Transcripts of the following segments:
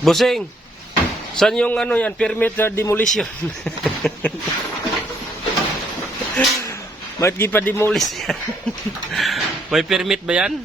Busing, saan yung ano yan, permit na demolition? Bakit di pa demolish yan? May permit ba yan?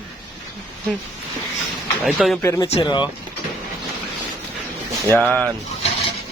Ito yung permit, sir, oh. Yan.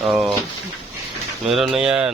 Oh. Meron na yan.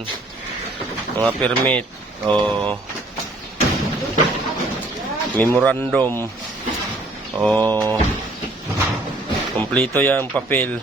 Mga permit. Oh. Memorandum. Oh. Kompleto yan, papel.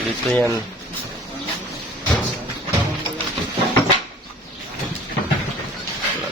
Kompleto yan.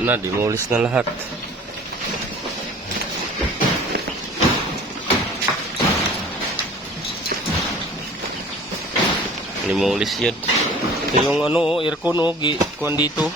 Wala na, demolish na lahat. Demolish yan. Ito yung ano, aircon, oh, kuhan dito.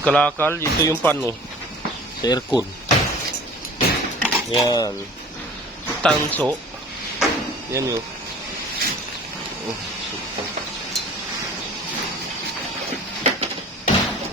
Kalakal, ito yung pano sa aircon. Yan. Tanso. Yan yun.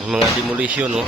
Mga demolition, oh.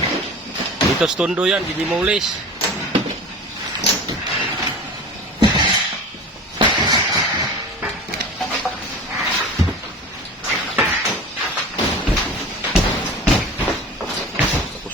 Dito sa tondo yan, di-demolish.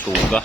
Suga.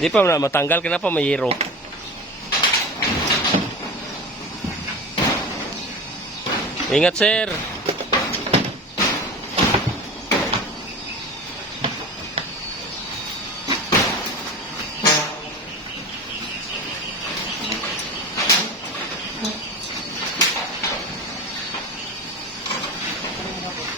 Hindi pa na matanggal, kenapa mayero? Ingat, sir.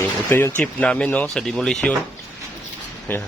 Ito yung chip namin, no, sa demolition. Yan.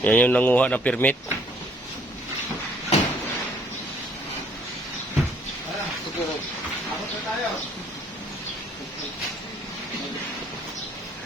Yan yung nanguha ng permit.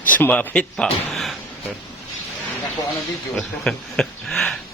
Sumapit pa.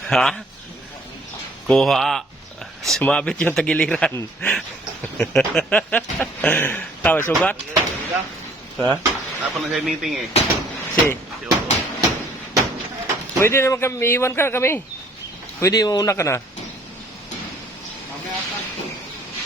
Ha? Kuha. Sumabit yung tagiliran. Tawa sugat? Ha? Apa nag-meeting eh? Si. Pwede naman kami, iwan ka kami. Pwede mauna ka na.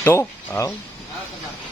To? Oh.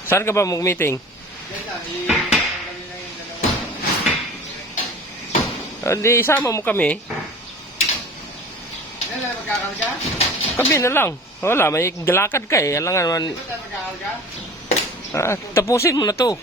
Saan ka ba mag-meeting? Hindi, isama mo kami. Kami na lang. Wala, may galakad ka eh. Alangan naman. Tapusin mo na to.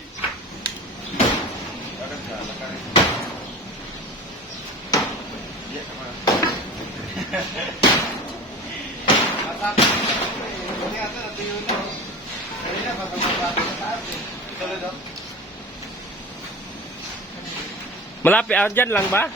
Malapit, dyan lang ba?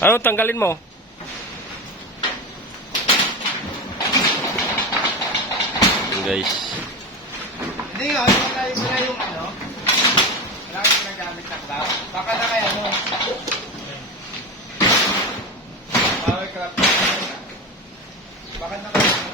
Ano tanggalin mo? Guys. Hindi nga, wala yung ano. Wala kang nagamit na cloud. Baka na kaya mo. Power craft. Baka na kaya mo.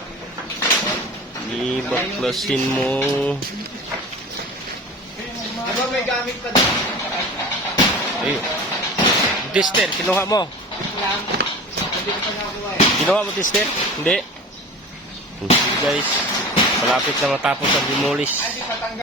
Ibaklasin mo. Diba may gamit pa din? Eh, tester, kinuha mo. Hindi ko pa nakakuha eh. Kinuha mo tester? Hindi. Guys, malapit na matapos ang demolish.